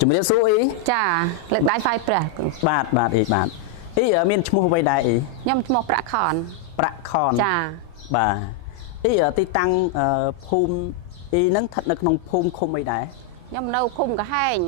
ជំរាបសួរអ៊ីចាលើកដៃហ្វាយព្រះបាទអ៊ីអ៊ីមានឈ្មោះអ្វីដែរអ៊ីខ្ញុំឈ្មោះប្រាក់ខនចាបាទអ៊ីទីតាំងភូមិអ៊ីហ្នឹងស្ថិតនៅក្នុងភូមិឃុំអីដែរខ្ញុំនៅឃុំកហែង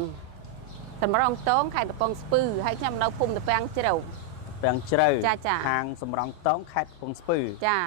សម្រងតងខេត្តកំពង់ស្ពឺហើយខ្ញុំនៅភូមិតាពាំងជ្រៅខាងសម្រងតងខេត្តកំពង់ស្ពឺចា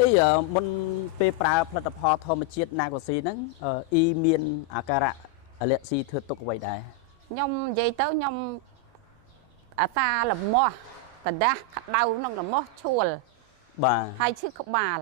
អ៊ីមុនពេលប្រើផលិតផលធម្មជាតិណាកូស៊ីហ្នឹងអ៊ីមានអាការៈអាឡែស៊ីធ្វើទុកអ្វីដែរខ្ញុំនិយាយទៅខ្ញុំអាសាលមាស់កដាស់ក្តៅក្នុងលមាស់ឈួលបាទហើយឈឺក្បាល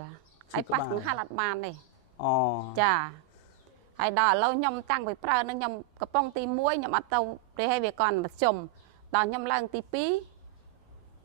ហើយប៉ះកង្ហាត់អត់បានទេអូចាហើយដល់ឥឡូវខ្ញុំតាំងពីប្រើនឹងខ្ញុំកំប៉ុងទី1ខ្ញុំអត់ទៅទេឲ្យវាកន់មធ្យមដល់ខ្ញុំឡើងទី2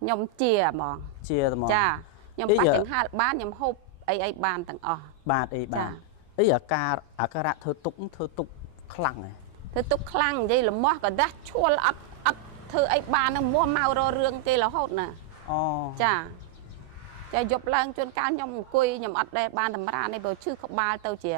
ខ្ញុំជាហ្មងចាខ្ញុំប៉ះចង្ហាត់បានខ្ញុំហូបអីបានទាំងអស់បាទអីអីអាការៈធ្វើទុកខ្លាំងហ៎ធ្វើទុកខ្លាំងនិយាយលមាស់ក៏ដាស់ឈួលអត់ធ្វើអីបាននឹងមាស់មកររឿងគេរហូតណាអូចាយប់ឡើងជួនកាលខ្ញុំអង្គុយខ្ញុំអត់ដែរបានតម្រានេះបើឈឺក្បាលទៅជា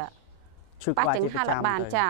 ឈឺក្បាលចង្ហាត់បានចា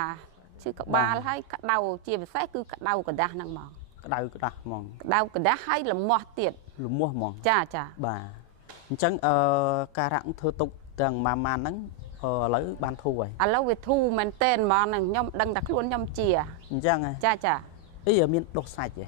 ឈឺក្បាលហើយក្តៅជាពិសេសគឺក្តៅកដាស់ហ្នឹងហ្មងក្តៅហ្មងក្តៅកដាស់ហើយលមាស់ទៀតលមាស់ហ្មងចាបាទអញ្ចឹងការៈធ្វើទុកទាំងម៉ាហ្នឹងឥឡូវបានធូរហើយឥឡូវវាធូរមែនតែនហ្មងហ្នឹងខ្ញុំដឹងតែខ្លួនខ្ញុំជាអញ្ចឹងចាអីមានដុសសាច់ទេ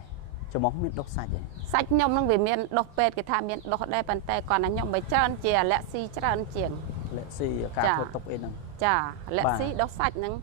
ច្រមុះមានដុសសាច់ទេសាច់ខ្ញុំហ្នឹងវាមានដុសពេទ្យគេថាមានដុសដែរប៉ុន្តែគាត់ថាខ្ញុំបើច្រើនជាអាឡែស៊ីច្រើនជាងអាឡែស៊ីការធ្វើទុកអីហ្នឹងចាអាឡែស៊ីដុសសាច់ហ្នឹង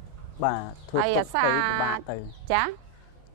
បាទធ្វើទុកទៅពិបាកទៅចា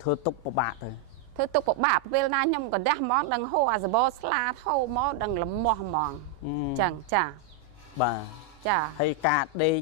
ធ្វើទុកពិបាកទៅធ្វើទុកពិបាកពេលណាខ្ញុំក៏ដាស់ហ្មងដឹងហូរអាសបោស្លាហូរមកដឹងលមាស់ហ្មងចឹងចាបាទចាហើយការដេក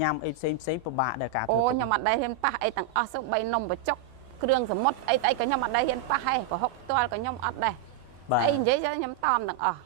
ញ៉ាំអីផ្សេងពិបាកដែរការធ្វើអូខ្ញុំអត់ដែរហ៊ានប៉ះអីទាំងអស់សូម្បីនំបញ្ចុកគ្រឿងសមុទ្រអីក៏ខ្ញុំអត់ដែរហ៊ានប៉ះហេប្រហុកផ្ទាល់ក៏ខ្ញុំអត់ដែរអីនិយាយខ្ញុំតមទាំងអស់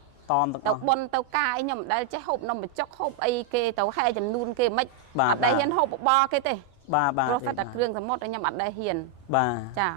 ទៅបុនទៅការអីខ្ញុំមិនដែលចេះហូបនំបញ្ចុកហូបអីគេទៅហែចំនួនគេមិនអត់ដែរហ៊ានហូបបបរគេទេបាទព្រោះតែគ្រឿងសមុទ្រខ្ញុំអត់ដែរហ៊ានបាទចា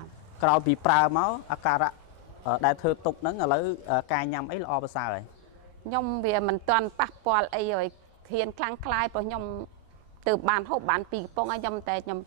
ក្រោយពីប្រើមកអាការៈដែលធ្វើទុកហ្នឹងឥឡូវការញ៉ាំអីល្អប្រសើរហើយខ្ញុំវាមិនទាន់ប៉ះពាល់អីឲ្យហ៊ានខ្លាំងខ្លាយព្រោះខ្ញុំទៅបានហូបបាន2កំប៉ុងហើយខ្ញុំតែខ្ញុំ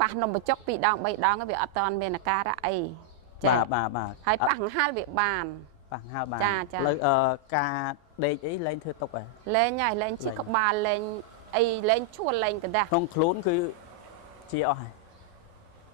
ប៉ះនំបញ្ចុក2ដង3ដងវាអត់ទាន់មានអាការៈអីបាទហើយប៉ះកង្ហាលវាបានប៉ះកង្ហាលបានឥឡូវការដេកអីលែងធ្វើទុកហើយលែងហើយលែងឈឺក្បាលលែងអីលែងឈួលលែងកដាស់ក្នុងខ្លួនគឺជាអស់ហើយ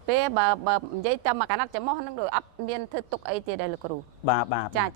ពេលបើនិយាយតែមកកណាត់ចំោះហ្នឹងដូចអត់មានធ្វើទុកអីទៀតដែរលោកគ្រូបាទចា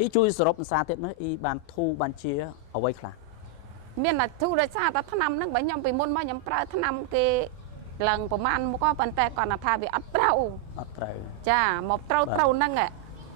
អ៊ីជួយសរុបភាសាទៀតមើលអ៊ីបានធូរបានជាអ្វីខ្លះមានតែធូរដោយសារតែថ្នាំហ្នឹងបើខ្ញុំពីមុនមកខ្ញុំប្រើថ្នាំគេឡើងប្រហែលមកក៏ប៉ុន្តែគាត់ថាវាអត់ត្រូវចាមកត្រូវហ្នឹង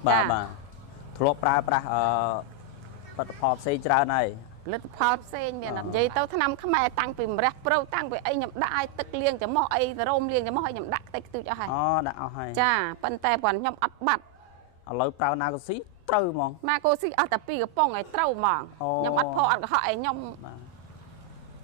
បាទធ្លាប់ប្រើប្រាស់ផលិតផលផ្សេងច្រើនហើយផលិតផលផ្សេងមាននិយាយទៅថ្នាំខ្មែរតាំងពីម្រះប្រូតាំងពីអីខ្ញុំដាក់ឲ្យទឹកលាងចំោះអីរោមលាងចំោះឲ្យខ្ញុំដាក់ខ្ទេចខ្ទូចអស់ហើយដាក់អស់ហើយចាប៉ុន្តែគាត់ខ្ញុំអត់បាត់ឥឡូវប្រើណាកូស៊ីត្រូវហ្មងណាកូស៊ីអស់តែ2កំប៉ុងឲ្យត្រូវហ្មងខ្ញុំអត់ផកអត់កុហកឲ្យខ្ញុំ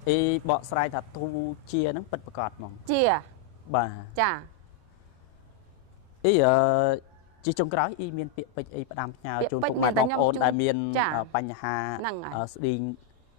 អីបកស្រាយថាធូជាហ្នឹងពិតប្រាកដហ្មងជាបាទចាអីជាចុងក្រោយអ៊ីមានពាក្យពេចន៍អីផ្ដាំផ្ញើជូនពុកម៉ែបងប្អូនដែលមានបញ្ហាស្ទីង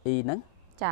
អ៊ីហ្នឹង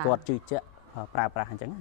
គាត់ជឿជាក់ប្រើប្រាស់អញ្ចឹង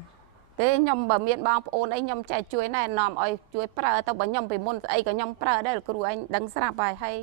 ទេខ្ញុំបើមានបងប្អូនអីខ្ញុំចែកជួយណែនាំឲ្យជួយប្រើទៅបើខ្ញុំពីមុនស្អីក៏ខ្ញុំប្រើដែរគ្រូឯងដឹងស្រាប់ហើយ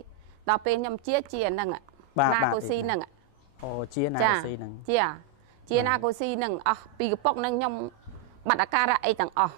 ដល់ពេលខ្ញុំជាហ្នឹងណាកូស៊ីហ្នឹងអូជាណាកូស៊ីហ្នឹងជាណាកូស៊ីហ្នឹងអស់2កំប៉ុងហ្នឹងខ្ញុំបាត់អាការៈអីទាំងអស់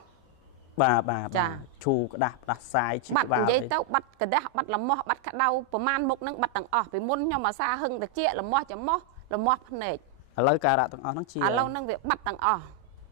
បាទឈូក្តាស់ផ្ដាសាយឈឺក្បាលនិយាយទៅបាត់កដាស់បាត់លមាស់បាត់ក្តៅប្រមាណមុខហ្នឹងបាត់ទាំងអស់ពីមុនខ្ញុំអាសាហឹងតិចលមាស់ចំមាស់លមាស់ភ្នែកឥឡូវការៈទាំងអស់ហ្នឹងជាឥឡូវហ្នឹងវាបាត់ទាំងអស់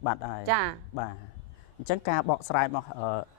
បាត់ហើយចាបាទអញ្ចឹងការបកស្រាយរបស់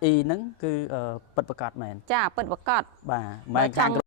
អ៊ីហ្នឹងគឺពិតប្រាកដមែនចាពិតប្រាកដបាទមិនខាង